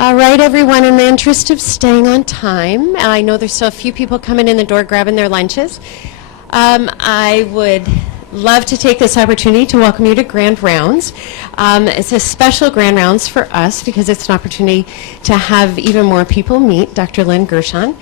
All right, everyone, in the interest of staying on time, I know there's still a few people coming in the door grabbing their lunches. I would love to take this opportunity to welcome you to Grand Rounds. It's a special Grand Rounds for us because it's an opportunity to have even more people meet Dr. Lynn Gershan.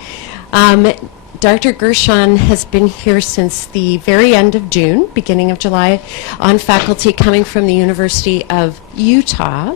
Dr. Gershon has been here since the very end of June, beginning of July, on faculty coming from the University of Utah,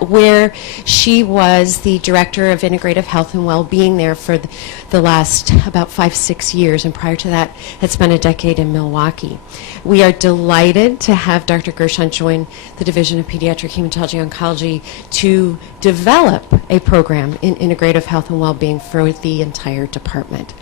where she was the director of integrative health and well-being there for the last about 5-6 years, and prior to that had spent a decade in Milwaukee. We are delighted to have Dr. Gershon join the Division of Pediatric Hematology Oncology to develop a program in integrative health and well-being for the entire department.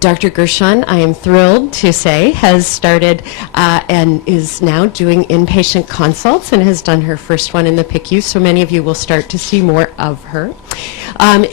Dr. Gershon, I am thrilled to say, has started and is now doing inpatient consults and has done her first one in the PICU, so many of you will start to see more of her.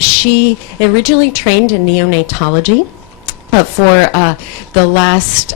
She originally trained in neonatology, but for the last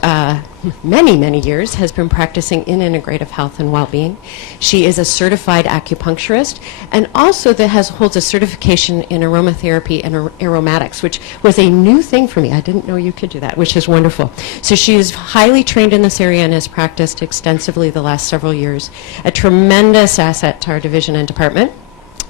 many years has been practicing in integrative health and well-being. She is a certified acupuncturist and also holds a certification in aromatherapy and aromatics, which was a new thing for me. I didn't know you could do that, which is wonderful. So she is highly trained in this area and has practiced extensively the last several years. A tremendous asset to our division and department.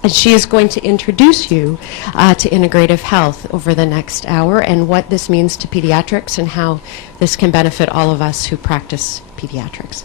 And she is going to introduce you to integrative health over the next hour and what this means to pediatrics and how this can benefit all of us who practice pediatrics.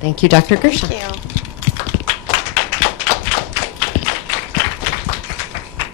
Thank you, Dr. Gershan. Thank you.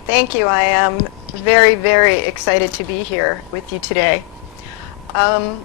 Thank you. I am very, very excited to be here with you today. I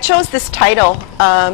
chose this title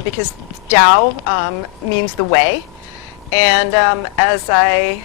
because Dao means the way. And as I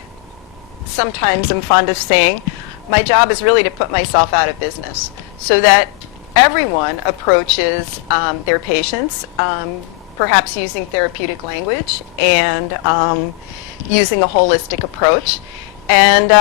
sometimes am fond of saying, my job is really to put myself out of business so that everyone approaches their patients, perhaps using therapeutic language and using a holistic approach, and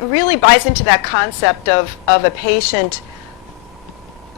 really buys into that concept of a patient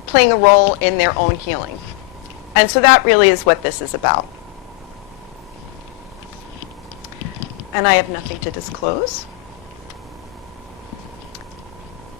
playing a role in their own healing. And so that really is what this is about. And I have nothing to disclose.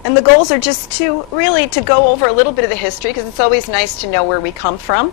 And the goals are just to really to go over a little bit of the history, because it's always nice to know where we come from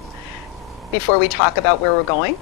before we talk about where we're going.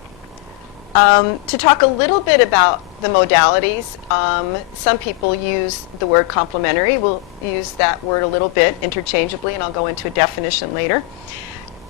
To talk a little bit about the modalities. Some people use the word complementary. We'll use that word a little bit interchangeably, and I'll go into a definition later.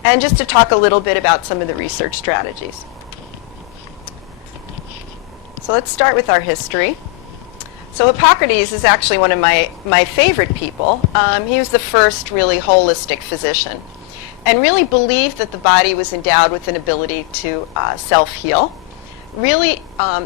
And just to talk a little bit about some of the research strategies. So let's start with our history. So Hippocrates is actually one of my favorite people. He was the first really holistic physician and really believed that the body was endowed with an ability to self-heal. Really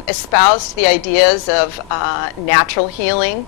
espoused the ideas of natural healing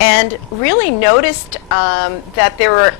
and really noticed that there were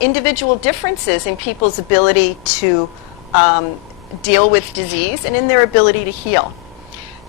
individual differences in people's ability to deal with disease and in their ability to heal.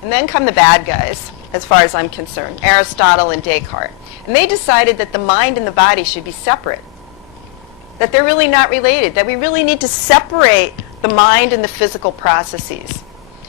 And then come the bad guys, as far as I'm concerned, Aristotle and Descartes. And they decided that the mind and the body should be separate, that they're really not related, that we really need to separate the mind and the physical processes.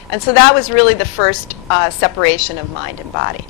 And so that was really the first separation of mind and body.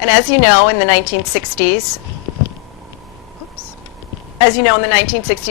And as you know, in the 1960s,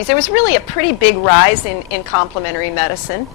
there was really a pretty big rise in complementary medicine.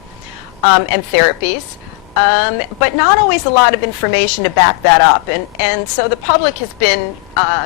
And therapies, but not always a lot of information to back that up. And so the public has been,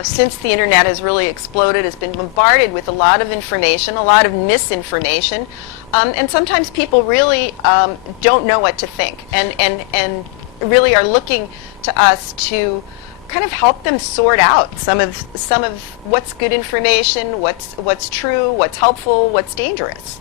since the internet has really exploded, has been bombarded with a lot of information, a lot of misinformation, and sometimes people really don't know what to think and really are looking to us to kind of help them sort out some of what's good information, what's true, what's helpful, what's dangerous.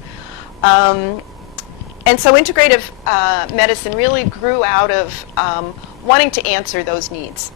And so integrative medicine really grew out of wanting to answer those needs.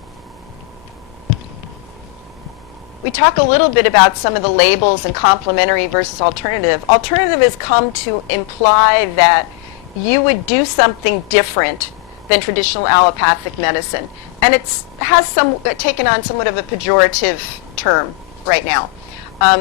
We talk a little bit about some of the labels and complementary versus alternative. Alternative has come to imply that you would do something different than traditional allopathic medicine. And it's taken on somewhat of a pejorative term right now.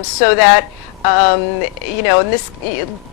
So that And this,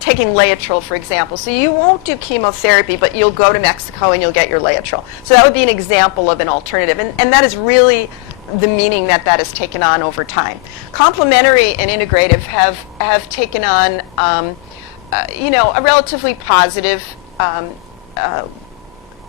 taking Laetrile, for example. So you won't do chemotherapy, but you'll go to Mexico and you'll get your Laetrile. So that would be an example of an alternative. And that is really the meaning that has taken on over time. Complementary and integrative have taken on, a relatively positive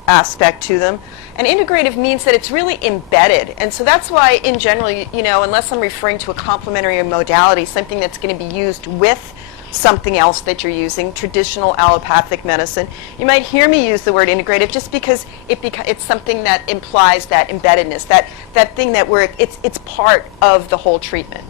aspect to them. And integrative means that it's really embedded. And so that's why, in general, unless I'm referring to a complementary modality, something that's going to be used with something else that you're using, traditional allopathic medicine, you might hear me use the word integrative just because it's something that implies that embeddedness, that thing that it's part of the whole treatment.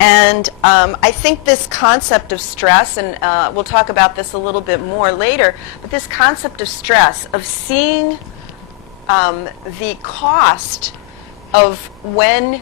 And I think this concept of stress, and we'll talk about this a little bit more later, but this concept of stress, of seeing the cost of when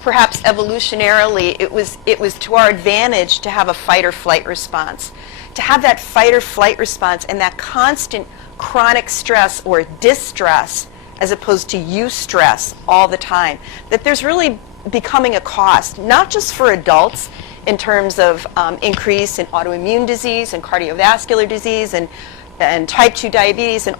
perhaps evolutionarily it was to our advantage to have a fight or flight response. To have that fight or flight response and that constant chronic stress or distress as opposed to eustress all the time, that there's really becoming a cost, not just for adults in terms of increase in autoimmune disease and cardiovascular disease and type 2 diabetes and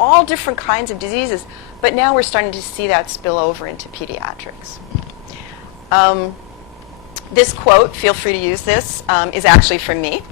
all different kinds of diseases, but now we're starting to see that spill over into pediatrics. This quote, feel free to use this, is actually from me.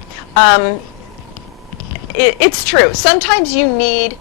It's true. Sometimes you need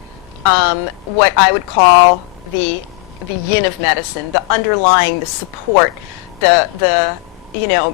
what I would call the yin of medicine, the underlying, the support, the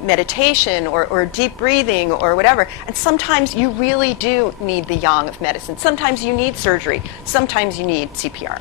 meditation or deep breathing or whatever. And sometimes you really do need the yang of medicine. Sometimes you need surgery. Sometimes you need CPR.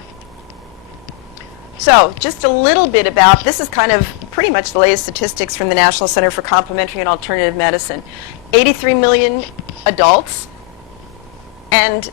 So just a little bit about, this is kind of pretty much the latest statistics from the National Center for Complementary and Alternative Medicine. 83 million adults, and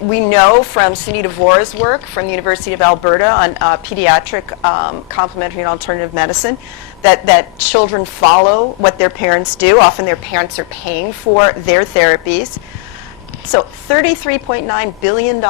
we know from Sunita Vora's work from the University of Alberta on pediatric complementary and alternative medicine that children follow what their parents do. Often their parents are paying for their therapies. So $33.9 billion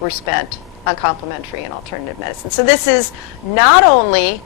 were spent on complementary and alternative medicine. So this is not only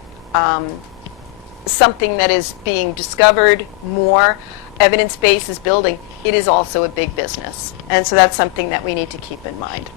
something that is being discovered more, evidence base is building, it is also a big business. And so that's something that we need to keep in mind.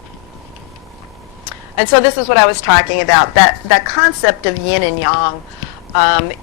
And so this is what I was talking about, that concept of yin and yang.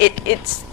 It's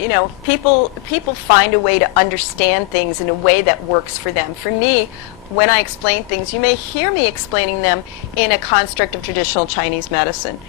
people find a way to understand things in a way that works for them. For me, when I explain things, you may hear me explaining them in a construct of traditional Chinese medicine,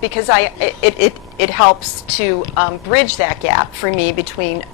because it helps to bridge that gap for me between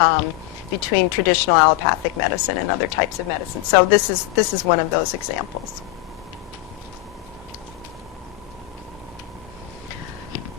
traditional allopathic medicine and other types of medicine. So this is one of those examples.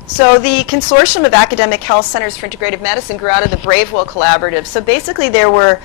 So the Consortium of Academic Health Centers for Integrative Medicine grew out of the Bravewell Collaborative. So basically there were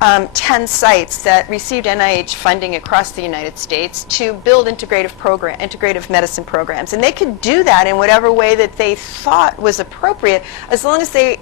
10 sites that received NIH funding across the United States to build integrative medicine programs. And they could do that in whatever way that they thought was appropriate, as long as they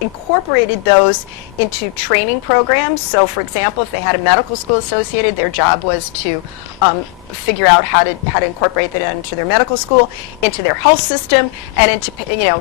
incorporated those into training programs. So for example, if they had a medical school associated, their job was to figure out how to incorporate that into their medical school, into their health system, and into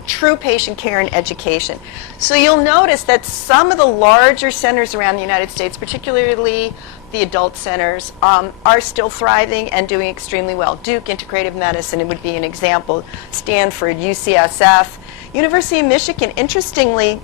true patient care and education. So you'll notice that some of the larger centers around the United States, particularly the adult centers, are still thriving and doing extremely well. Duke Integrative Medicine, it would be an example. Stanford, UCSF, University of Michigan, interestingly,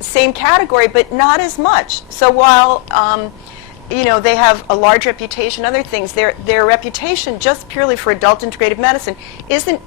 same category, but not as much. So while they have a large reputation, other things, their reputation just purely for adult integrative medicine isn't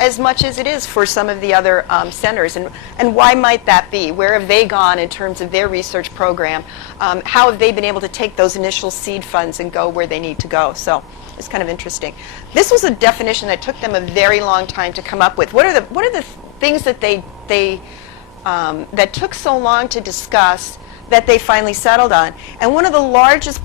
as much as it is for some of the other centers. And why might that be? Where have they gone in terms of their research program? How have they been able to take those initial seed funds and go where they need to go? So it's kind of interesting. This was a definition that took them a very long time to come up with. What are the things that that took so long to discuss that they finally settled on? And one of the largest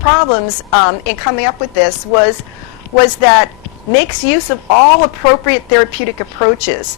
problems in coming up with this was that makes use of all appropriate therapeutic approaches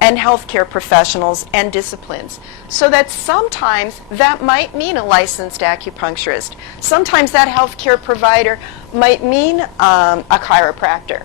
and healthcare professionals and disciplines. So that sometimes that might mean a licensed acupuncturist. Sometimes that healthcare provider might mean a chiropractor,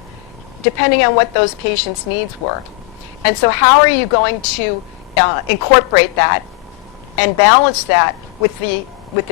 depending on what those patients' needs were. And so how are you going to incorporate that and balance that with the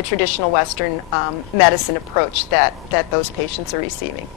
traditional Western medicine approach that those patients are receiving.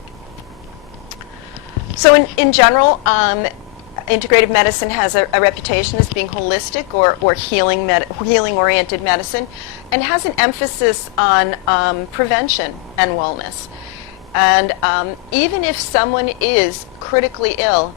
So in general, integrative medicine has a reputation as being holistic or healing-oriented medicine, and has an emphasis on prevention and wellness. And even if someone is critically ill,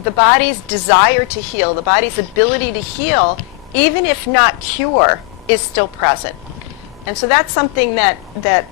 the body's desire to heal, the body's ability to heal, even if not cure, is still present. And so that's something that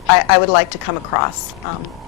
I would like to come across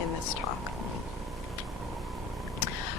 in this talk.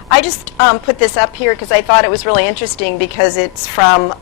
I just put this up here because I thought it was really interesting, because it's from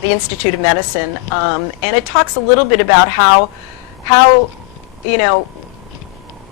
the Institute of Medicine, and it talks a little bit about how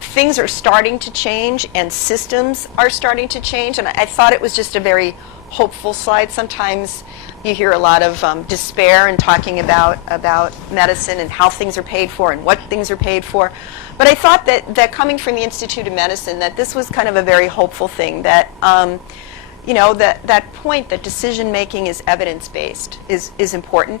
things are starting to change and systems are starting to change, and I thought it was just a very hopeful slide. Sometimes you hear a lot of despair and talking about medicine and how things are paid for and what things are paid for. But I thought that coming from the Institute of Medicine, that this was kind of a very hopeful thing, that that point that decision making is evidence-based is important,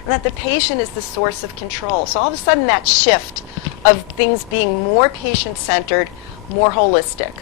and that the patient is the source of control. So all of a sudden that shift of things being more patient-centered, more holistic.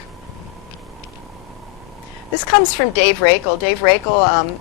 This comes from Dave Rakel. Dave Rakel,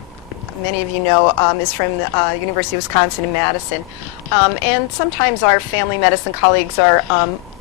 many of you know, is from the University of Wisconsin in Madison. And sometimes our family medicine colleagues are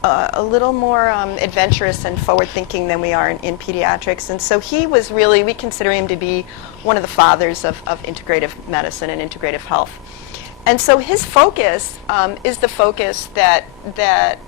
a little more adventurous and forward-thinking than we are in pediatrics. And so he was really, we consider him to be one of the fathers of integrative medicine and integrative health. And so his focus is the focus that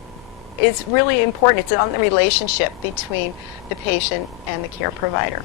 is really important. It's on the relationship between the patient and the care provider.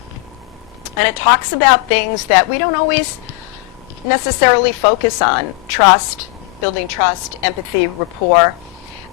And it talks about things that we don't always necessarily focus on: trust, building trust, empathy, rapport.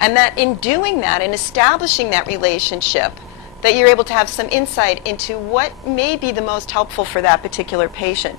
And that in doing that, in establishing that relationship, that you're able to have some insight into what may be the most helpful for that particular patient.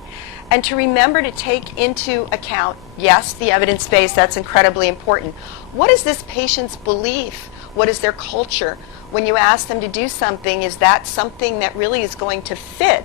And to remember to take into account, yes, the evidence base, that's incredibly important. What is this patient's belief? What is their culture? When you ask them to do something, is that something that really is going to fit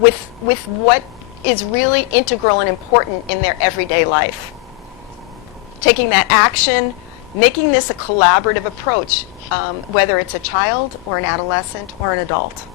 with what is really integral and important in their everyday life? Taking that action, making this a collaborative approach, whether it's a child or an adolescent or an adult.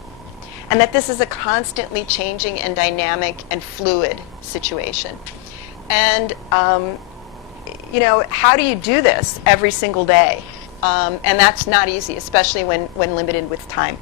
And that this is a constantly changing and dynamic and fluid situation. And, how do you do this every single day? And that's not easy, especially when limited with time.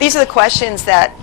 These are the questions that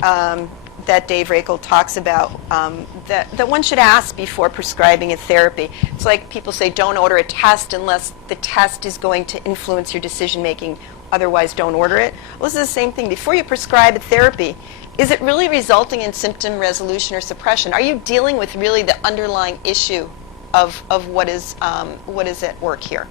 Dave Rakel talks about that one should ask before prescribing a therapy. It's like people say, don't order a test unless the test is going to influence your decision making. Otherwise, don't order it. Well, this is the same thing. Before you prescribe a therapy, is it really resulting in symptom resolution or suppression? Are you dealing with really the underlying issue of what is at work here?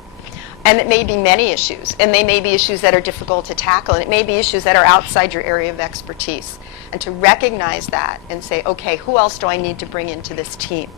And it may be many issues, and they may be issues that are difficult to tackle, and it may be issues that are outside your area of expertise. And to recognize that and say, okay, who else do I need to bring into this team?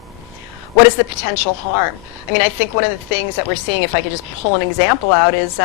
What is the potential harm? I mean, I think one of the things that we're seeing, if I could just pull an example out, is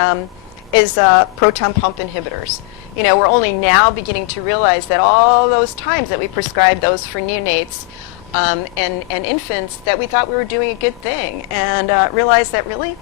proton pump inhibitors. We're only now beginning to realize that all those times that we prescribed those for neonates and infants, that we thought we were doing a good thing, and realized that really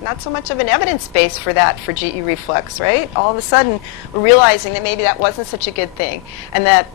not so much of an evidence base for that for GE reflux, right? All of a sudden, we're realizing that maybe that wasn't such a good thing, and that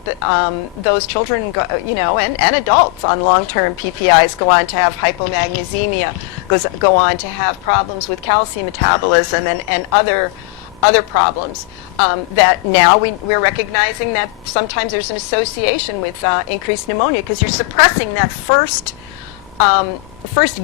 those children, and adults on long-term PPIs go on to have hypomagnesemia, go on to have problems with calcium metabolism and other problems. That now we're recognizing that sometimes there's an association with increased pneumonia, because you're suppressing that first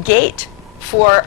gate for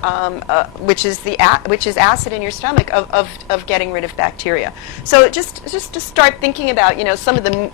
which is acid in your stomach of getting rid of bacteria. So just to start thinking about some of the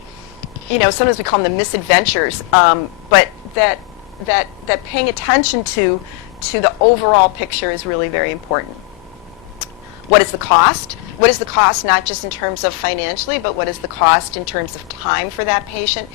sometimes we call them the misadventures, but that paying attention to the overall picture is really very important. What is the cost? What is the cost, not just in terms of financially, but what is the cost in terms of time for that patient,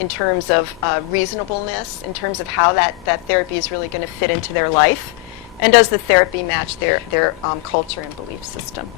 in terms of reasonableness, in terms of how that therapy is really going to fit into their life, and does the therapy match their culture and belief system?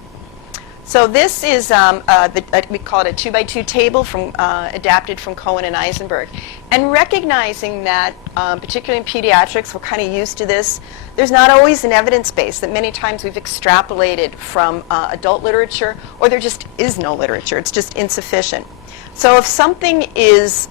So this is, we call it a 2x2 table adapted from Cohen and Eisenberg. And recognizing that, particularly in pediatrics, we're kind of used to this. There's not always an evidence base, that many times we've extrapolated from adult literature, or there just is no literature. It's just insufficient. So if something is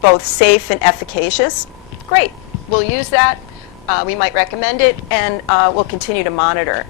both safe and efficacious, great. We'll use that. We might recommend it, and we'll continue to monitor it.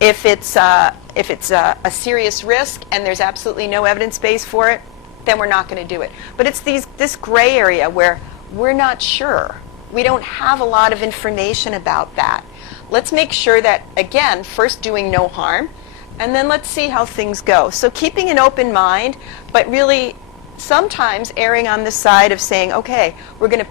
If it's a serious risk and there's absolutely no evidence base for it, then we're not going to do it. But it's this gray area where we're not sure. We don't have a lot of information about that. Let's make sure that, again, first doing no harm, and then let's see how things go. So keeping an open mind, but really sometimes erring on the side of saying, okay, we're going to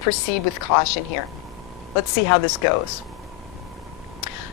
proceed with caution here. Let's see how this goes.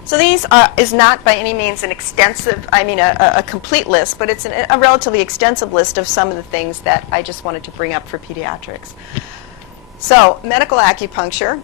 So these is not by any means an extensive, a complete list, but it's a relatively extensive list of some of the things that I just wanted to bring up for pediatrics. So medical acupuncture,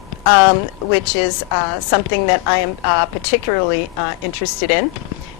which is something that I am particularly interested in.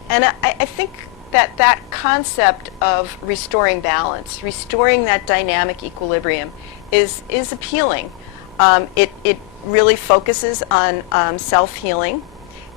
And I think that concept of restoring balance, restoring that dynamic equilibrium is appealing. It really focuses on self-healing.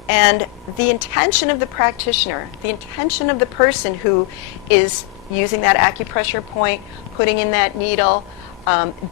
And the intention of the practitioner, the intention of the person who is using that acupressure point, putting in that needle,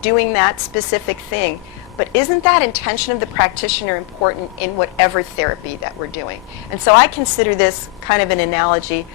doing that specific thing. But isn't that intention of the practitioner important in whatever therapy that we're doing? And so I consider this kind of an analogy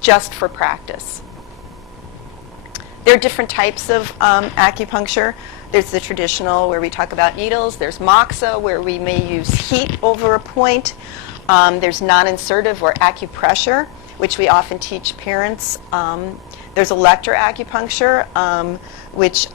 just for practice. There are different types of acupuncture. There's the traditional where we talk about needles. There's moxa where we may use heat over a point. There's non-insertive or acupressure, which we often teach parents. There's electroacupuncture, which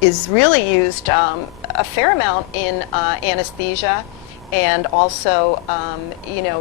is really used a fair amount in anesthesia, and also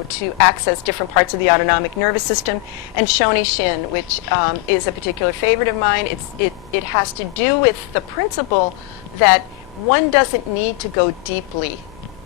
to access different parts of the autonomic nervous system. And Shoni Shin, which is a particular favorite of mine. It has to do with the principle that one doesn't need to go deeply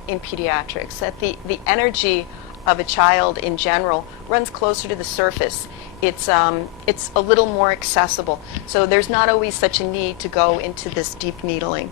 in pediatrics, that the energy of a child in general runs closer to the surface. It's a little more accessible. So there's not always such a need to go into this deep needling.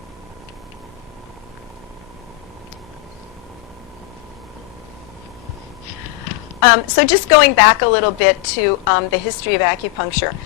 So just going back a little bit to the history of acupuncture.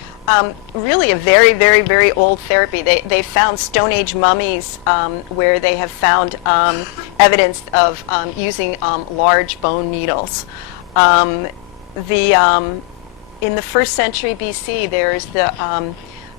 Really a very, very, very old therapy. They found Stone Age mummies where they have found evidence of using large bone needles. In the 1st century BC, there's the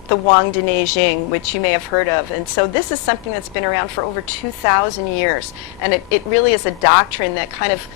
Wang de Neijing, which you may have heard of. And so this is something that's been around for over 2,000 years. And it really is a doctrine that kind of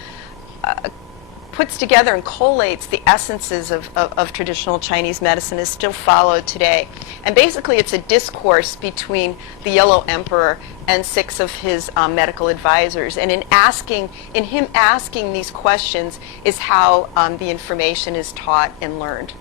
puts together and collates the essences of traditional Chinese medicine, is still followed today. And basically it's a discourse between the Yellow Emperor and 6 of his medical advisors. And in him asking these questions is how the information is taught and learned.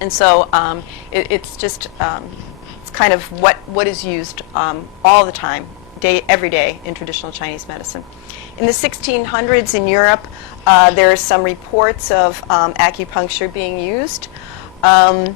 And so it's just it's kind of what is used all the time, every day in traditional Chinese medicine. In the 1600s in Europe, there are some reports of acupuncture being used. In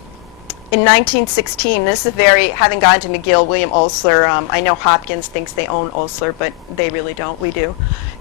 1916, this is having gone to McGill, William Osler, I know Hopkins thinks they own Osler, but they really don't, we do.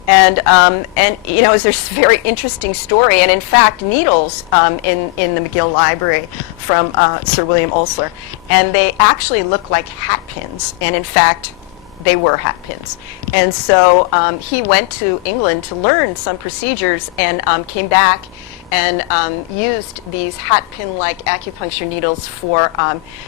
And there's this very interesting story, and in fact, needles in the McGill Library from Sir William Osler, and they actually look like hat pins, and in fact, they were hat pins. And so he went to England to learn some procedures and came back and used these hat pin-like acupuncture needles for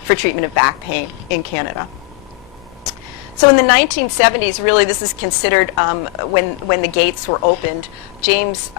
treatment of back pain in Canada. So in the 1970s, really, this is considered when the gates were opened. James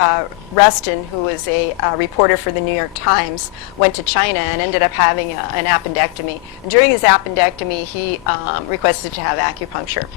Reston, who was a reporter for the New York Times, went to China and ended up having an appendectomy. And during his appendectomy, he requested to have acupuncture.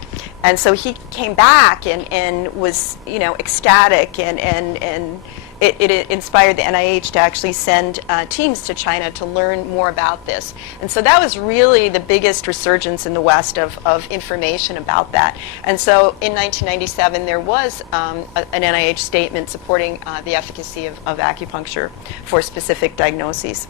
And so he came back and was, ecstatic and it inspired the NIH to actually send teams to China to learn more about this. And so that was really the biggest resurgence in the West of information about that. And so in 1997, there was an NIH statement supporting the efficacy of acupuncture for specific diagnoses.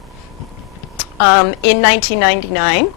In 1999,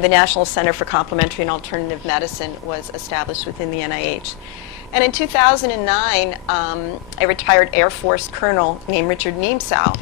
the National Center for Complementary and Alternative Medicine was established within the NIH. And in 2009, a retired Air Force colonel named Richard Niemsow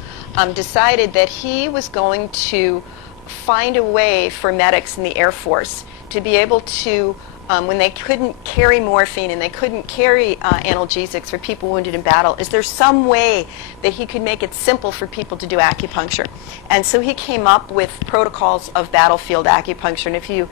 decided that he was going to find a way for medics in the Air Force to be able to, when they couldn't carry morphine and they couldn't carry analgesics for people wounded in battle, is there some way that he could make it simple for people to do acupuncture? And so he came up with protocols of battlefield acupuncture. And if you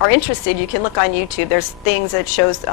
are interested, you can look on YouTube. There's things that shows,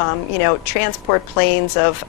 transport planes of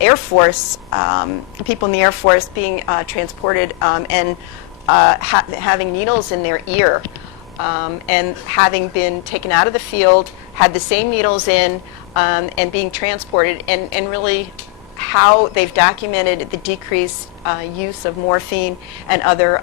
Air Force, people in the Air Force being transported and having needles in their ear. And having been taken out of the field, had the same needles in, and being transported, and really how they've documented the decreased use of morphine and other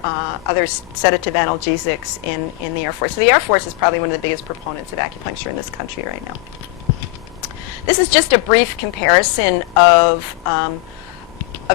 sedative analgesics in the Air Force. So the Air Force is probably one of the biggest proponents of acupuncture in this country right now. This is just a brief comparison of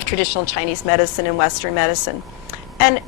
traditional Chinese medicine and Western medicine. And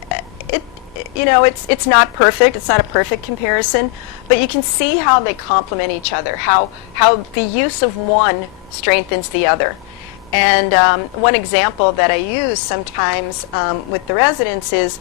it's not perfect. It's not a perfect comparison, but you can see how they complement each other, how the use of one strengthens the other. And one example that I use sometimes with the residents is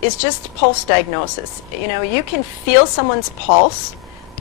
just pulse diagnosis. You can feel someone's pulse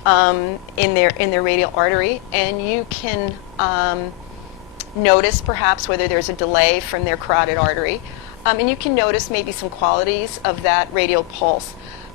in their radial artery, and you can notice perhaps whether there's a delay from their carotid artery. And you can notice maybe some qualities of that radial pulse.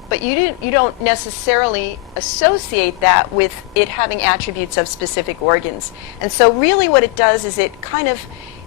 But you don't necessarily associate that with it having attributes of specific organs. And so really what it does is it kind of,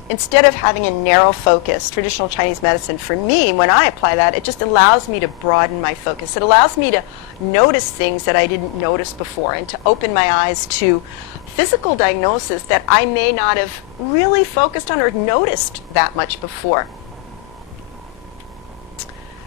instead of having a narrow focus, traditional Chinese medicine, for me, when I apply that, it just allows me to broaden my focus. It allows me to notice things that I didn't notice before and to open my eyes to physical diagnosis that I may not have really focused on or noticed that much before.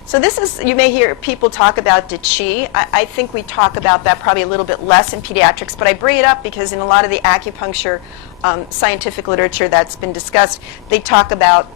So this is, you may hear people talk about De Qi. I think we talk about that probably a little bit less in pediatrics, but I bring it up because in a lot of the acupuncture scientific literature that's been discussed, they talk about,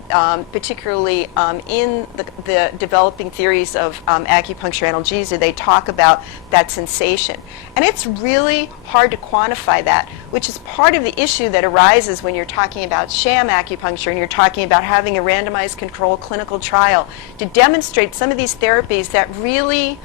particularly in the developing theories of acupuncture analgesia, they talk about that sensation. And it's really hard to quantify that, which is part of the issue that arises when you're talking about sham acupuncture and you're talking about having a randomized controlled clinical trial to demonstrate some of these therapies that really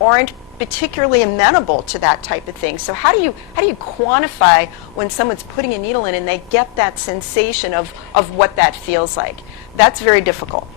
aren't particularly amenable to that type of thing. So how do you quantify when someone's putting a needle in and they get that sensation of what that feels like? That's very difficult.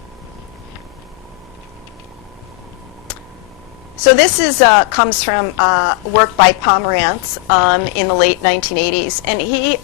So this is comes from work by Pomerantz in the late 1980s, and he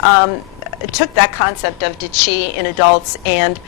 took that concept of De Qi in adults and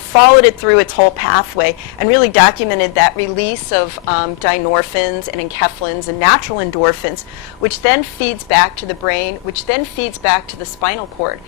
followed it through its whole pathway and really documented that release of dynorphins and enkephalins and natural endorphins, which then feeds back to the brain, which then feeds back to the spinal cord.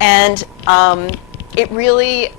And it really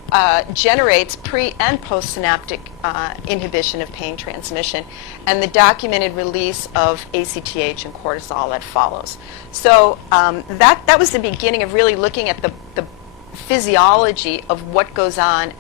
generates pre- and post-synaptic inhibition of pain transmission and the documented release of ACTH and cortisol that follows. So that was the beginning of really looking at the physiology of what goes on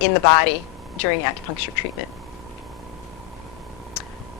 in the body during acupuncture treatment.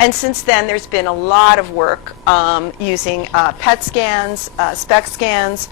And since then, there's been a lot of work using PET scans, SPECT scans,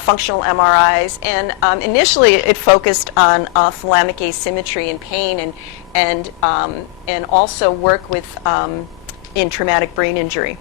functional MRIs, and initially it focused on thalamic asymmetry and pain, and also work with in traumatic brain injury.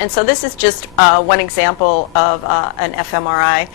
And so this is just one example of an fMRI.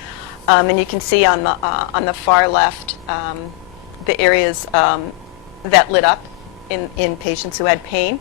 And you can see on the far left the areas that lit up in patients who had pain.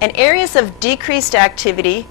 And areas of decreased activity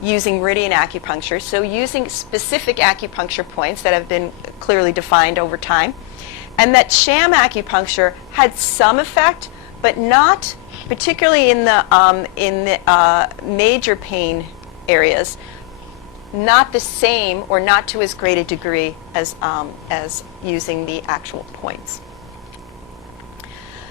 using meridian acupuncture, so using specific acupuncture points that have been clearly defined over time. And that sham acupuncture had some effect, but not particularly in the major pain areas. not the same or not to as great a degree as using the actual points.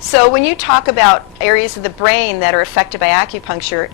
So when you talk about areas of the brain that are affected by acupuncture,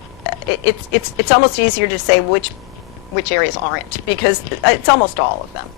it's almost easier to say which areas aren't, because it's almost all of them.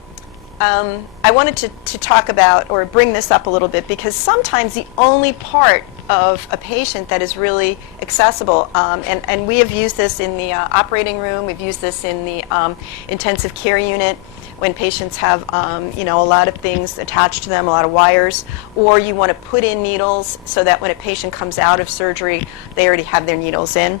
I wanted to talk about or bring this up a little bit, because sometimes the only part of a patient that is really accessible, and we have used this in the operating room, we've used this in the intensive care unit, when patients have a lot of things attached to them, a lot of wires, or you want to put in needles so that when a patient comes out of surgery, they already have their needles in.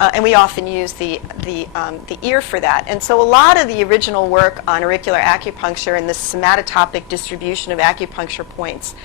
And we often use the ear for that. And so a lot of the original work on auricular acupuncture and the somatotopic distribution of acupuncture points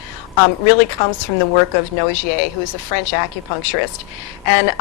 really comes from the work of Nogier, who is a French acupuncturist. And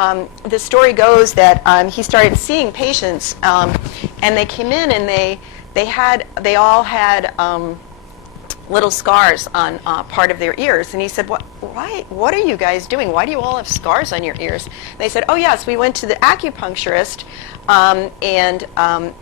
the story goes that he started seeing patients, and they came in and they all had little scars on part of their ears. And he said, what are you guys doing? Why do you all have scars on your ears? And they said, oh yes, we went to the acupuncturist, and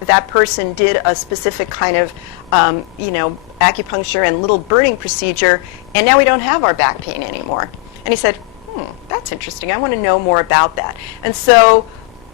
that person did a specific kind of acupuncture and little burning procedure, and now we don't have our back pain anymore. And he said, that's interesting. I want to know more about that. And so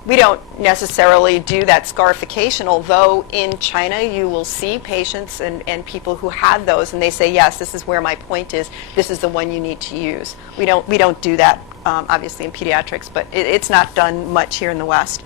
we don't necessarily do that scarification, although in China you will see patients and people who have those, and they say, yes, this is where my point is. This is the one you need to use. We don't do that, obviously, in pediatrics, but it's not done much here in the West.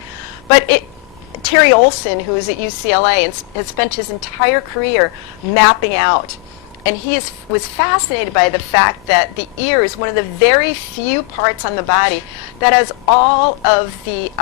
But Terry Olson, who is at UCLA and has spent his entire career mapping out, and he was fascinated by the fact that the ear is one of the very few parts on the body that has all of the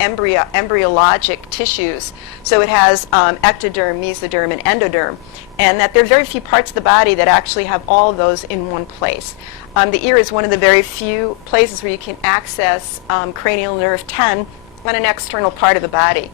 embryologic tissues. So it has ectoderm, mesoderm, and endoderm, and that there are very few parts of the body that actually have all of those in one place. The ear is one of the very few places where you can access cranial nerve 10 on an external part of the body.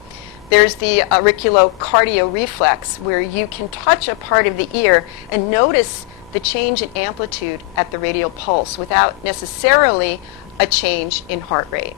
There's the auriculocardio reflex, where you can touch a part of the ear and notice the change in amplitude at the radial pulse without necessarily a change in heart rate.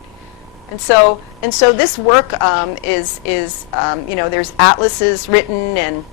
And so this work is there's atlases written and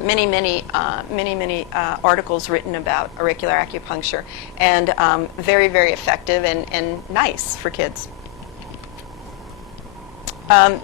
many articles written about auricular acupuncture, and very, very effective and nice for kids.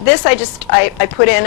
This I put in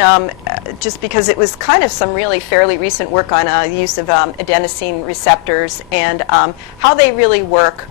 just because it was kind of some really fairly recent work on the use of adenosine receptors and how they really work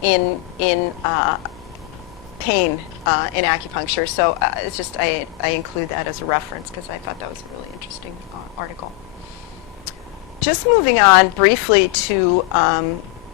in pain in acupuncture. So it's just I include that as a reference because I thought that was a really interesting article. Just moving on briefly to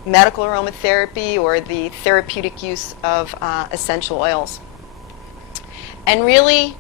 medical aromatherapy, or the therapeutic use of essential oils, and really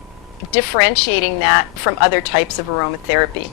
differentiating that from other types of aromatherapy.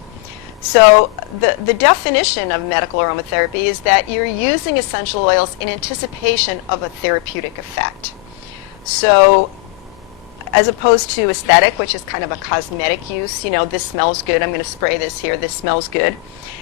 So the definition of medical aromatherapy is that you're using essential oils in anticipation of a therapeutic effect. So as opposed to aesthetic, which is kind of a cosmetic use, this smells good, I'm going to spray this here, this smells good.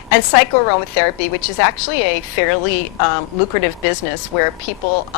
And psychoaromatherapy, which is actually a fairly lucrative business where people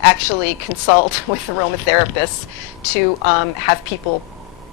actually consult with aromatherapists to have people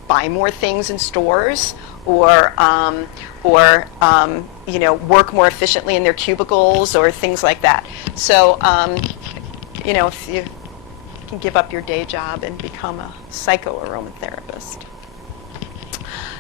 buy more things in stores, or work more efficiently in their cubicles, or things like that. So if you can give up your day job and become a psychoaromatherapist.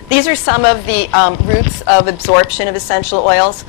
These are some of the routes of absorption of essential oils.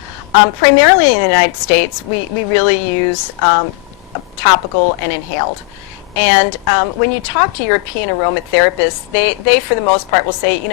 Primarily in the United States, we really use topical and inhaled. And when you talk to European aromatherapists, they for the most part will say,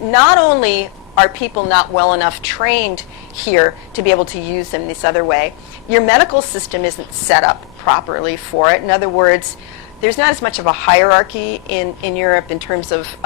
not only are people not well enough trained here to be able to use them this other way, your medical system isn't set up properly for it. In other words, there's not as much of a hierarchy in Europe in terms of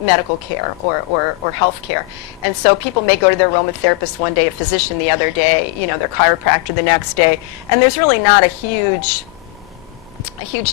medical care or health care. And so people may go to their aromatherapist one day, a physician the other day, their chiropractor the next day, and there's really not a huge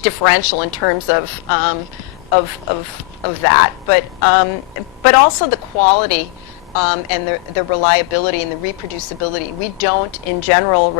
differential in terms of that. But also the quality and the reliability and the reproducibility. We don't, in general,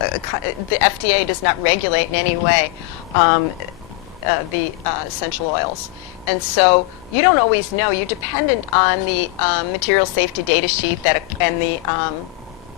the FDA does not regulate in any way the essential oils. And so you don't always know. You're dependent on the material safety data sheet and the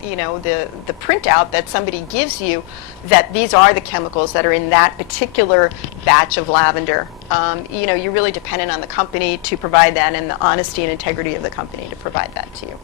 the printout that somebody gives you, that these are the chemicals that are in that particular batch of lavender. You're really dependent on the company to provide that, and the honesty and integrity of the company to provide that to you.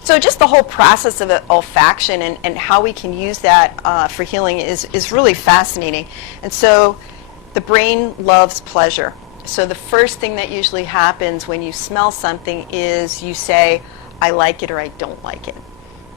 So just the whole process of olfaction and how we can use that for healing is really fascinating. And so the brain loves pleasure. So the first thing that usually happens when you smell something is you say, I like it or I don't like it.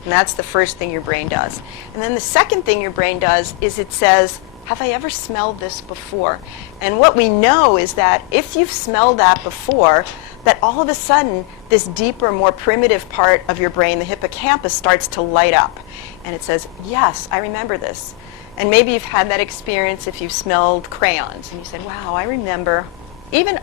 And that's the first thing your brain does. And then the second thing your brain does is it says, have I ever smelled this before? And what we know is that if you've smelled that before, that all of a sudden this deeper, more primitive part of your brain, the hippocampus, starts to light up. And it says, yes, I remember this. And maybe you've had that experience if you've smelled crayons. And you said, wow, I remember. You can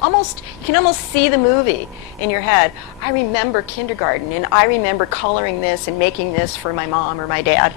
almost see the movie in your head. I remember kindergarten, and I remember coloring this and making this for my mom or my dad.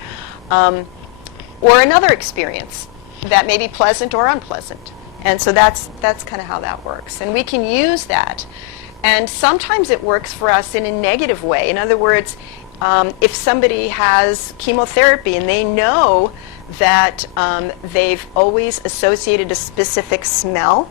Or another experience that may be pleasant or unpleasant. And so that's kind of how that works. And we can use that. And sometimes it works for us in a negative way. In other words, if somebody has chemotherapy and they know that they've always associated a specific smell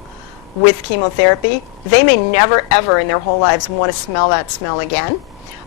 with chemotherapy, they may never ever in their whole lives want to smell that smell again.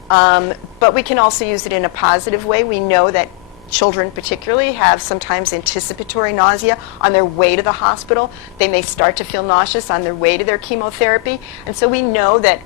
But we can also use it in a positive way. We know that children particularly have sometimes anticipatory nausea on their way to the hospital. They may start to feel nauseous on their way to their chemotherapy. And so we know that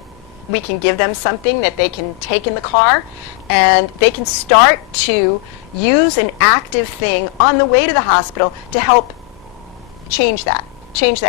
we can give them something that they can take in the car, and they can start to use an active thing on the way to the hospital to help change that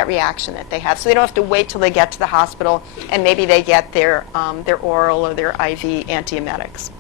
reaction that they have. So they don't have to wait till they get to the hospital and maybe they get their oral or their IV antiemetics.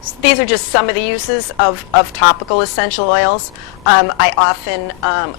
So these are just some of the uses of topical essential oils. I often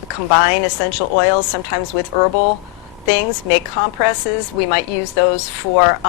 combine essential oils sometimes with herbal things, make compresses. We might use those for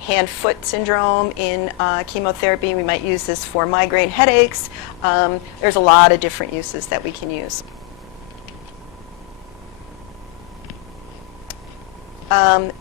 hand-foot syndrome in chemotherapy. We might use this for migraine headaches. There's a lot of different uses that we can use.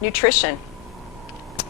Nutrition,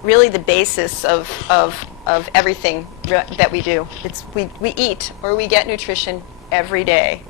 really the basis of everything that we do. We eat or we get nutrition every day.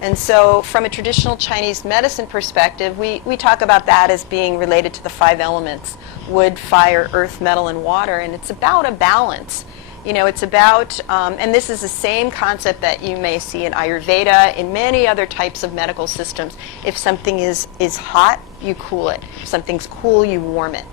And so from a traditional Chinese medicine perspective, we talk about that as being related to the 5 elements: wood, fire, earth, metal, and water. And it's about a balance. It's about, and this is the same concept that you may see in Ayurveda, in many other types of medical systems. If something is hot, you cool it. If something's cool, you warm it.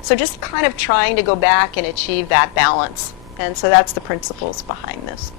So just kind of trying to go back and achieve that balance. And so that's the principles behind this.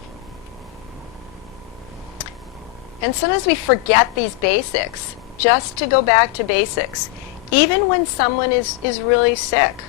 And sometimes we forget these basics, just to go back to basics. Even when someone is really sick,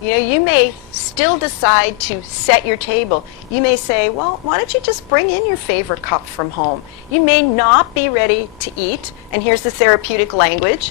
you may still decide to set your table. You may say, well, why don't you just bring in your favorite cup from home? You may not be ready to eat, and here's the therapeutic language.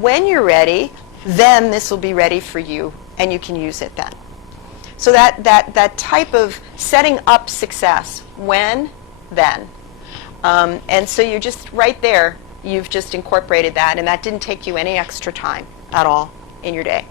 When you're ready, then this will be ready for you, and you can use it then. So that type of setting up success, when, then. And so you're just right there, you've just incorporated that, and that didn't take you any extra time at all in your day.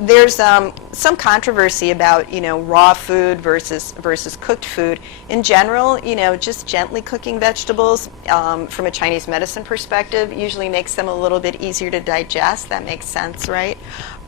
There's some controversy about raw food versus cooked food. In general, just gently cooking vegetables from a Chinese medicine perspective usually makes them a little bit easier to digest. That makes sense, right?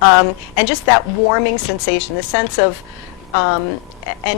And just that warming sensation, the sense of, and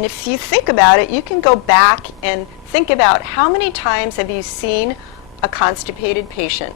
if you think about it, you can go back and think about how many times have you seen a constipated patient,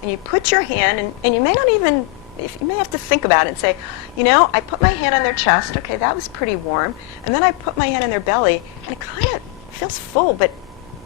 and you put your hand, and you may not even, you may have to think about it and say, I put my hand on their chest, okay, that was pretty warm, and then I put my hand on their belly, and it kind of feels full, but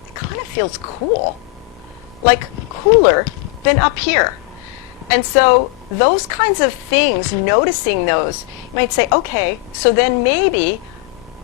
it kind of feels cool, like cooler than up here. And so those kinds of things, noticing those, you might say, okay, so then maybe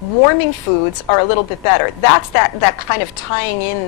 warming foods are a little bit better. That's that kind of tying in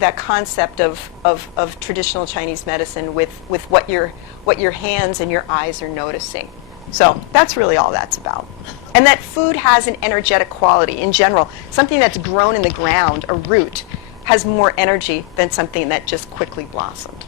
that concept of traditional Chinese medicine with what your hands and your eyes are noticing. So that's really all that's about. And that food has an energetic quality in general. Something that's grown in the ground, a root, has more energy than something that just quickly blossomed.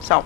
So,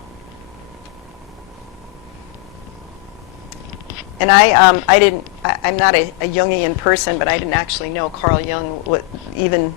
and I'm not a Jungian person, but I didn't actually know Carl Jung even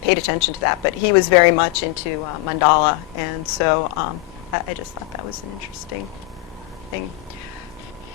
paid attention to that. But he was very much into mandala, and so I just thought that was an interesting thing.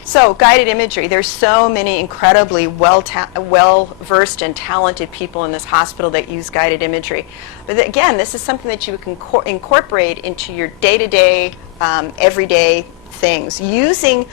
So, guided imagery. There's so many incredibly well-versed and talented people in this hospital that use guided imagery. But again, this is something that you can incorporate into your day-to-day, everyday things, using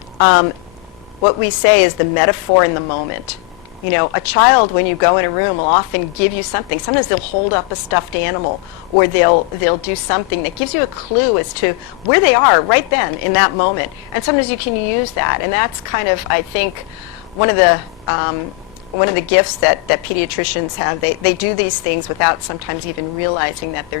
what we say is the metaphor in the moment. You know, a child, when you go in a room, will often give you something. Sometimes they'll hold up a stuffed animal, or they'll do something that gives you a clue as to where they are right then in that moment. And sometimes you can use that, and that's kind of, I think, one of the gifts that pediatricians have. They do these things without sometimes even realizing that they're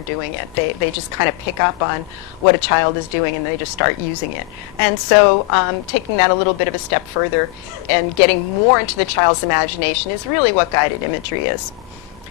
doing it. They just kind of pick up on what a child is doing, and they just start using it. And so taking that a little bit of a step further and getting more into the child's imagination is really what guided imagery is.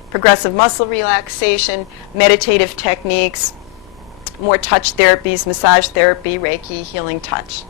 Progressive muscle relaxation, meditative techniques, more touch therapies, massage therapy, Reiki, healing touch.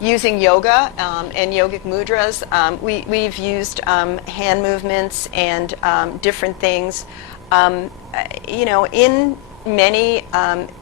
Using yoga and yogic mudras, we've used hand movements and different things. You know, in many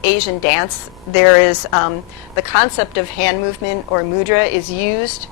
Asian dance, there is the concept of hand movement or mudra is used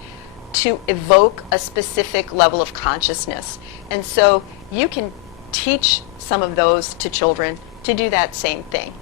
to evoke a specific level of consciousness. And so you can teach some of those to children to do that same thing.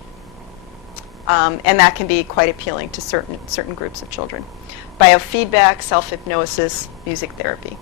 And that can be quite appealing to certain groups of children. Biofeedback, self-hypnosis, music therapy.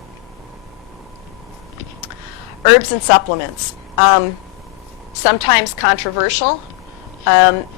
Herbs and supplements. Sometimes controversial.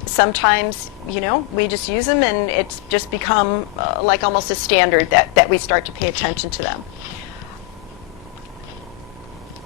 Sometimes, you know, we just use them and it's just become like almost a standard that we start to pay attention to them.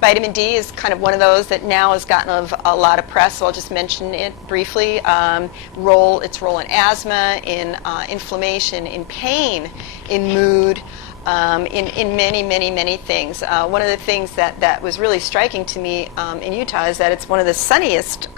Vitamin D is kind of one of those that now has gotten a lot of press, so I'll just mention it briefly. Its role in asthma, in inflammation, in pain, in mood, in many things. One of the things that was really striking to me in Utah is that it's one of the sunniest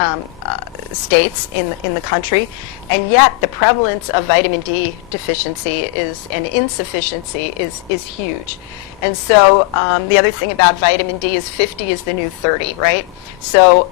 states in the country, and yet the prevalence of vitamin D deficiency and insufficiency is huge. And so the other thing about vitamin D is 50 is the new 30, right? So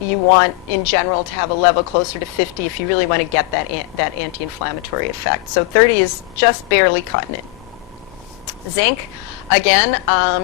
you want, in general, to have a level closer to 50 if you really want to get that anti-inflammatory effect. So 30 is just barely cutting it. Zinc, again,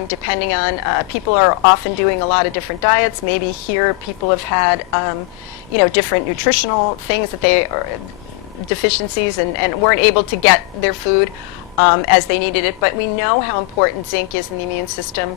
depending on, people are often doing a lot of different diets. Maybe here people have had, you know, different nutritional things that they are deficiencies and weren't able to get their food as they needed it. But we know how important zinc is in the immune system.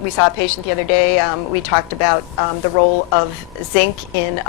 We saw a patient the other day. We talked about the role of zinc in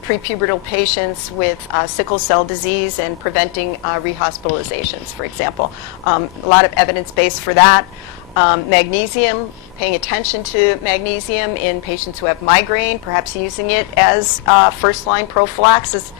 prepubertal patients with sickle cell disease and preventing rehospitalizations, for example. A lot of evidence base for that. Magnesium, paying attention to magnesium in patients who have migraine, perhaps using it as first-line prophylaxis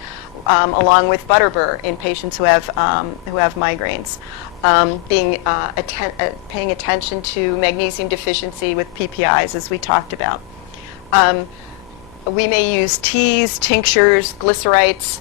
along with butterbur in patients who have migraines. Paying attention to magnesium deficiency with PPIs, as we talked about. We may use teas, tinctures, glycerites.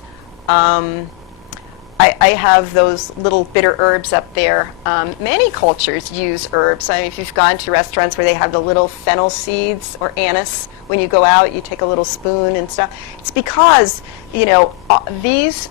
I have those little bitter herbs up there. Many cultures use herbs. I mean, if you've gone to restaurants where they have the little fennel seeds or anise, when you go out, you take a little spoon and stuff. It's because, you know, these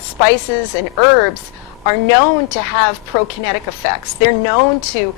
spices and herbs are known to have prokinetic effects. They're known to,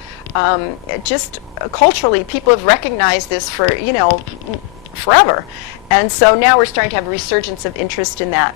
just culturally, people have recognized this for, you know, forever. And so now we're starting to have a resurgence of interest in that.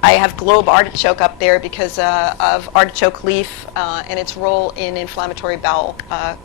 I have globe artichoke up there because of artichoke leaf and its role in inflammatory bowel,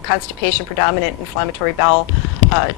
constipation, predominant inflammatory bowel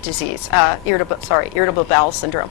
disease, irritable bowel syndrome.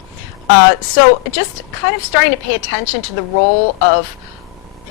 So just kind of starting to pay attention to the role of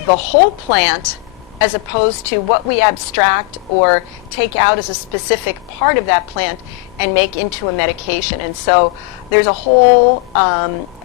the whole plant as opposed to what we abstract or take out as a specific part of that plant and make into a medication. And so there's a whole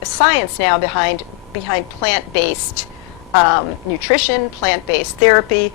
science now behind plant-based nutrition, plant-based therapy,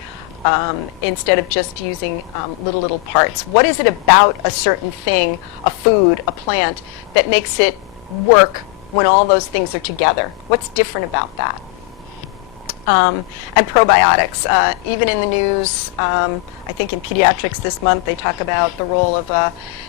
instead of just using little parts. What is it about a certain thing, a food, a plant, that makes it work when all those things are together? What's different about that? And probiotics. Even in the news, I think in Pediatrics this month, they talk about the role of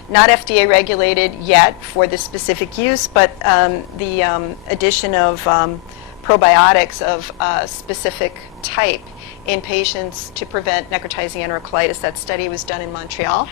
not FDA regulated yet for this specific use, but the addition of probiotics of a specific type in patients to prevent necrotizing enterocolitis. That study was done in Montreal.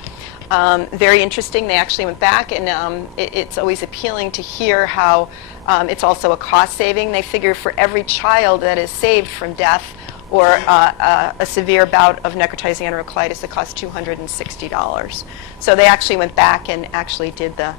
Very interesting. They actually went back, and it's always appealing to hear how it's also a cost saving. They figure for every child that is saved from death or a severe bout of necrotizing enterocolitis, it costs $260. So they actually went back and actually did the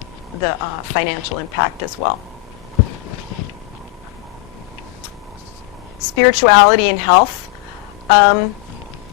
financial impact as well. Spirituality and health. A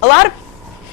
lot of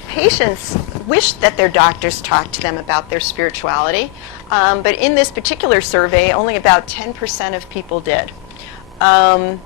patients wish that their doctors talk to them about their spirituality, but in this particular survey, only about 10% of people did. But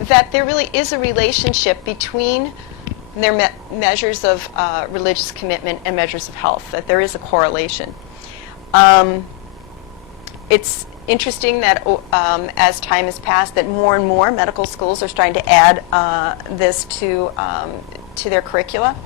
that there really is a relationship between their measures of religious commitment and measures of health, that there is a correlation. It's interesting that as time has passed, that more and more medical schools are starting to add this to their curricula,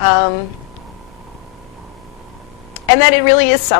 and that it really is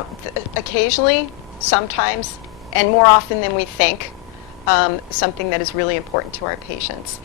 occasionally, sometimes, and more often than we think, something that is really important to our patients.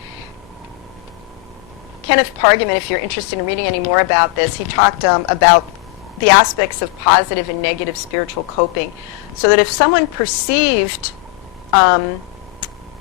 Kenneth Pargaman, if you're interested in reading any more about this, he talked about the aspects of positive and negative spiritual coping, so that if someone perceived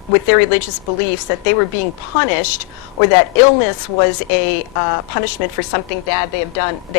with their religious beliefs that they were being punished, or that illness was a punishment for something bad they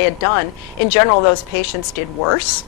had done, in general those patients did worse,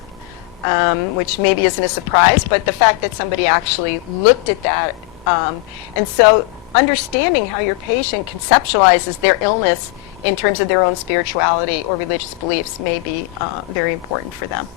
which maybe isn't a surprise, but the fact that somebody actually looked at that, and so understanding how your patient conceptualizes their illness in terms of their own spirituality or religious beliefs may be very important for them.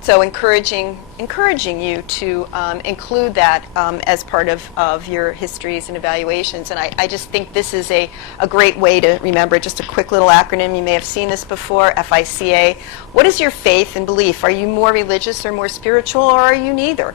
So encouraging you to include that as part of your histories and evaluations. And I just think this is a great way to remember. Just a quick little acronym. You may have seen this before, FICA. What is your faith and belief? Are you more religious or more spiritual, or are you neither?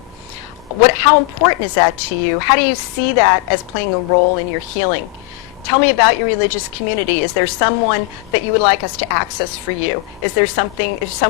How important is that to you? How do you see that as playing a role in your healing? Tell me about your religious community. Is there someone that you would like us to access for you? Is there some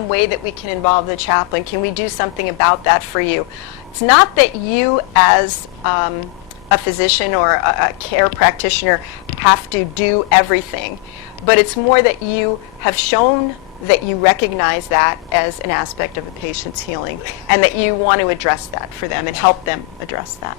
way that we can involve the chaplain? Can we do something about that for you? It's not that you as a physician or a care practitioner have to do everything, but it's more that you have shown that you recognize that as an aspect of a patient's healing, and that you want to address that for them and help them address that.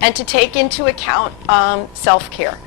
And to take into account self-care,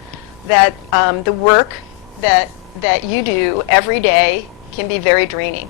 that the work that you do every day can be very draining.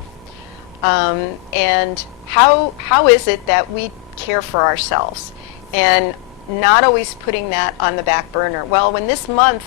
And how is it that we care for ourselves, and not always putting that on the back burner? Well, when this month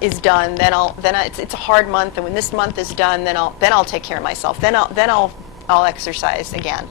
is done, it's a hard month, and when this month is done, then I'll take care of myself. Then I'll exercise again.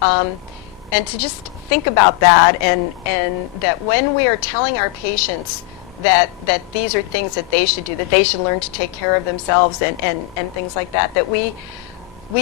And to just think about that, and that when we are telling our patients that these are things that they should do, that they should learn to take care of themselves and things like that, that we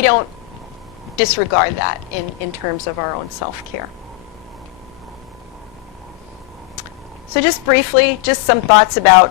don't disregard that in terms of our own self-care. So just briefly, just some thoughts about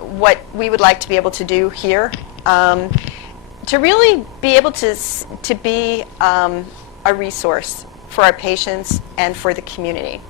what we would like to be able to do here. To really be able to be a resource for our patients and for the community.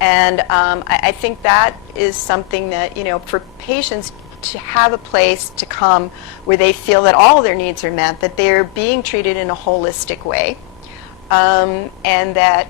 And I think that is something that, for patients to have a place to come where they feel that all of their needs are met, that they're being treated in a holistic way, and that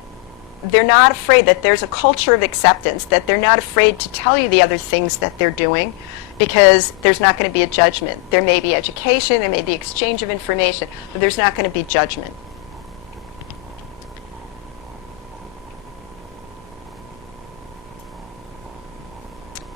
they're not afraid, that there's a culture of acceptance, that they're not afraid to tell you the other things that they're doing, because there's not going to be a judgment. There may be education, there may be exchange of information, but there's not going to be judgment.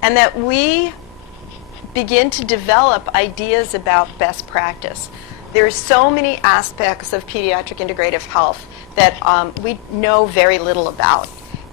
and that we begin to develop ideas about best practice. There are so many aspects of pediatric integrative health that we know very little about.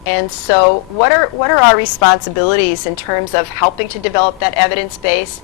And so what are our responsibilities in terms of helping to develop that evidence base,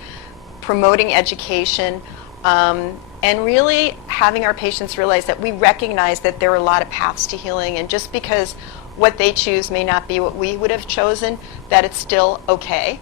promoting education, and really having our patients realize that we recognize that there are a lot of paths to healing, and just because what they choose may not be what we would have chosen, that it's still okay,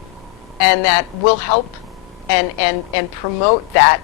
and that we'll help and promote that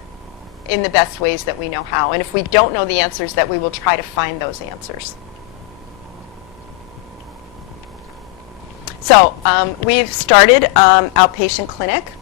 in the best ways that we know how. And if we don't know the answers, that we will try to find those answers. So we've started outpatient clinic,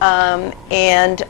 and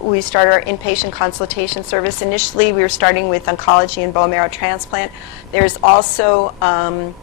we started our inpatient consultation service. Initially, we were starting with oncology and bone marrow transplant. There's also an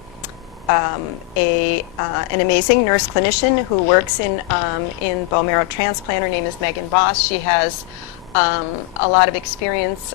amazing nurse clinician who works in bone marrow transplant. Her name is Megan Voss. She has a lot of experience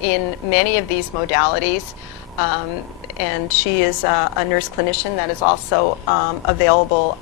in many of these modalities, and she is a nurse clinician that is also available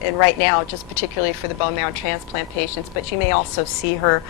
and right now just particularly for the bone marrow transplant patients, but you may also see her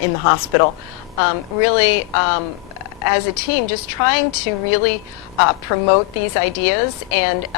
in the hospital. Really, as a team, just trying to really promote these ideas and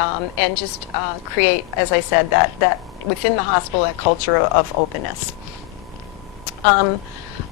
just create, as I said, that within the hospital, that culture of openness.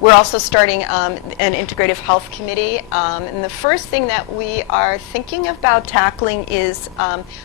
We're also starting an integrative health committee, and the first thing that we are thinking about tackling is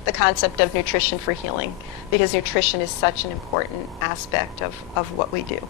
the concept of nutrition for healing, because nutrition is such an important aspect of what we do.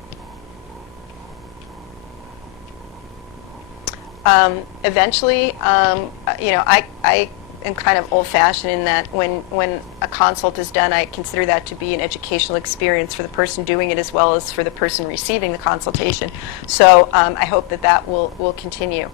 Eventually, I am kind of old-fashioned in that when a consult is done, I consider that to be an educational experience for the person doing it as well as for the person receiving the consultation. So I hope that will continue.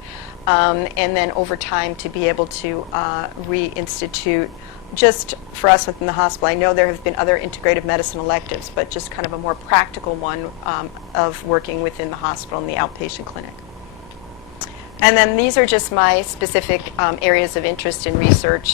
And then over time to be able to reinstitute, just for us within the hospital, I know there have been other integrative medicine electives, but just kind of a more practical one of working within the hospital in the outpatient clinic. And then these are just my specific areas of interest in research.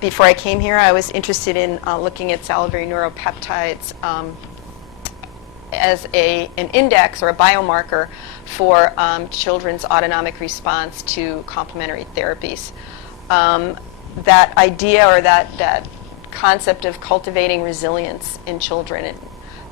Before I came here, I was interested in looking at salivary neuropeptides as an index or a biomarker for children's autonomic response to complementary therapies. That idea or that concept of cultivating resilience in children and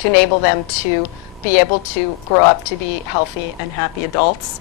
to enable them to be able to grow up to be healthy and happy adults.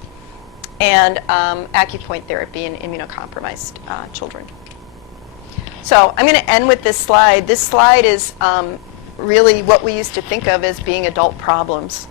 And acupoint therapy in immunocompromised children. So I'm going to end with this slide. This slide is really what we used to think of as being adult problems,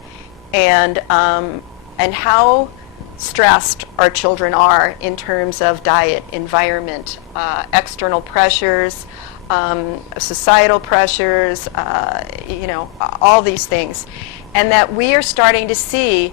and how stressed our children are in terms of diet, environment, external pressures, societal pressures, all these things, and that we are starting to see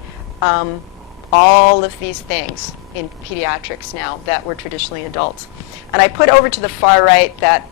all of these things in pediatrics now that were traditionally adults. And I put over to the far right that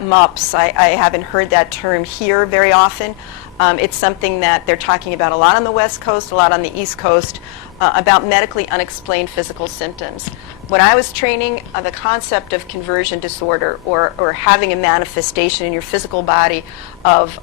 MUPS. I haven't heard that term here very often. It's something that they're talking about a lot on the West Coast, a lot on the East Coast, about medically unexplained physical symptoms. When I was training, the concept of conversion disorder or having a manifestation in your physical body of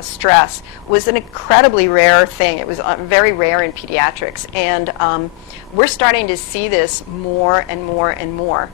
stress was an incredibly rare thing. It was very rare in pediatrics, and we're starting to see this more and more and more.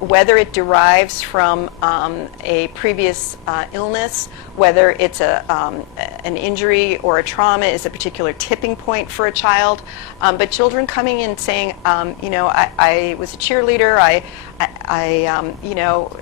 Whether it derives from a previous illness, whether it's an injury or a trauma is a particular tipping point for a child. But children coming in saying, I was a cheerleader, I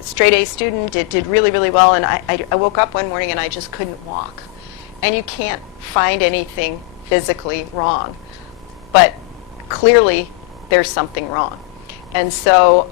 straight A student, did really, really well, and I woke up one morning and I just couldn't walk. And you can't find anything physically wrong, but clearly there's something wrong. And so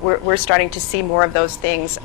we're starting to see more of those things.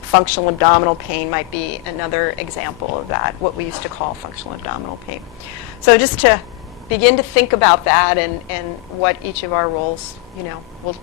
Functional abdominal pain might be another example of that, what we used to call functional abdominal pain. So just to begin to think about that and what each of our roles,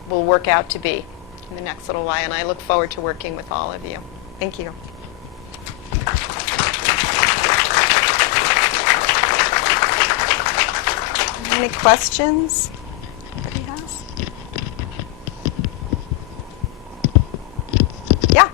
will work out to be in the next little while. And I look forward to working with all of you. Thank you. Any questions? Anybody has? Yeah.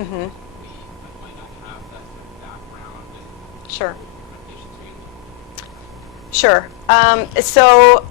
Mm-hmm. we might not have that sort of background and Sure. patients being. Sure. So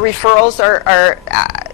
referrals are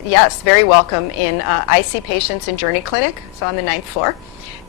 yes, very welcome. I see patients in Journey Clinic, so on the 9th floor.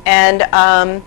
And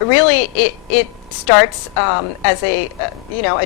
really, it starts as a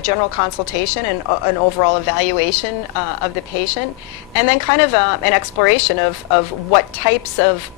general consultation and an overall evaluation of the patient, and then kind of an exploration of what types of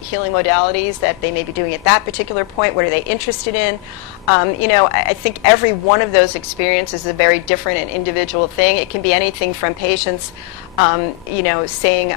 healing modalities that they may be doing at that particular point. What are they interested in? I think every one of those experiences is a very different and individual thing. It can be anything from patients saying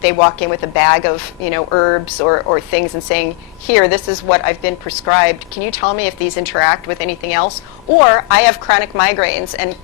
they walk in with a bag of herbs or things and saying, here, this is what I've been prescribed. Can you tell me if these interact with anything else? Or I have chronic migraines and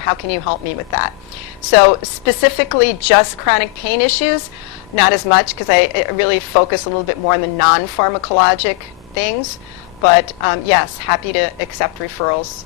how can you help me with that? So specifically just chronic pain issues, not as much, because I really focus a little bit more on the non-pharmacologic things. But yes, happy to accept referrals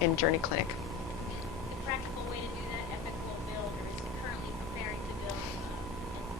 in Journey Clinic. The practical way to do that, Epic will build or is currently preparing to build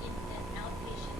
an outpatient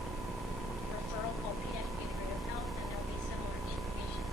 referral called Pediatric Integrative Health, and there'll be similar inpatient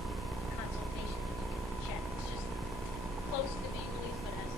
consultation that you can check. It's just close to being released, but has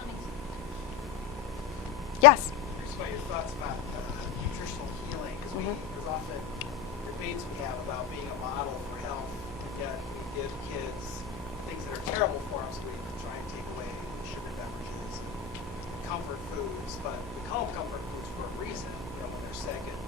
coming soon. Yes. Curious about your thoughts about nutritional healing, because there's often debates we have about being a model for health, and yet we give kids things that are terrible for them, so we try and take away sugar beverages and comfort foods, but we call them comfort foods for a reason, when they're sick and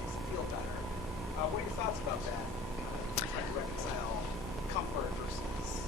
makes them feel better. What are your thoughts about that? Trying to reconcile comfort versus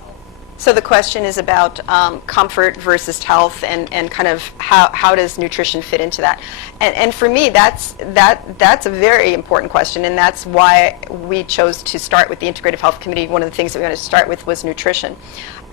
health. So the question is about comfort versus health, and kind of how does nutrition fit into that? And for me, that's a very important question, and that's why we chose to start with the Integrative Health Committee. One of the things that we wanted to start with was nutrition.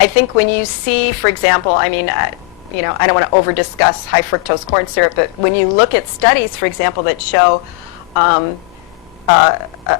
I think when you see, for example, I don't want to over discuss high fructose corn syrup, but when you look at studies, for example, that show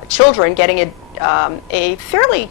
children getting a fairly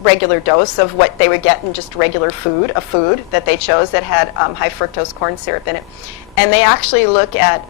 regular dose of what they would get in just regular food, a food that they chose that had high fructose corn syrup in it. And they actually look at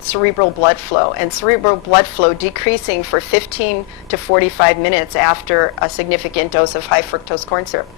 cerebral blood flow, and cerebral blood flow decreasing for 15 to 45 minutes after a significant dose of high fructose corn syrup.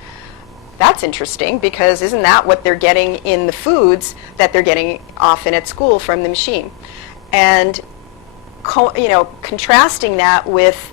That's interesting, because isn't that what they're getting in the foods that they're getting often at school from the machine? And contrasting that with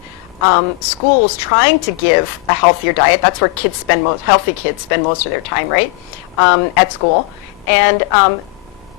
schools trying to give a healthier diet. That's where healthy kids spend most of their time, right? At school. And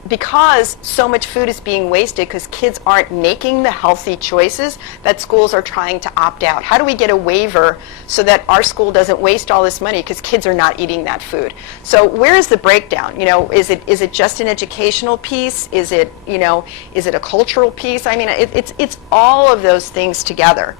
because so much food is being wasted because kids aren't making the healthy choices, that schools are trying to opt out. How do we get a waiver so that our school doesn't waste all this money because kids are not eating that food? So where is the breakdown? Is it just an educational piece? Is it a cultural piece? It's all of those things together.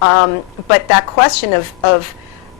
But that question of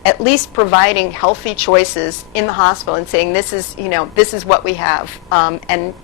at least providing healthy choices in the hospital and saying this is what we have, and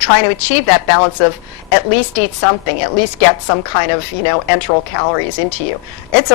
trying to achieve that balance of at least eat something, at least get some kind of enteral calories into you. That's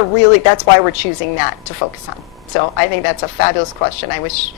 why we're choosing that to focus on. So I think that's a fabulous question. I wish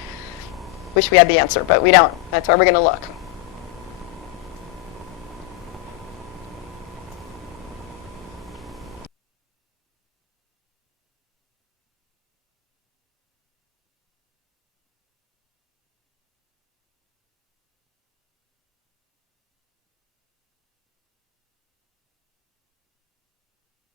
we had the answer, but we don't. That's where we're going to look.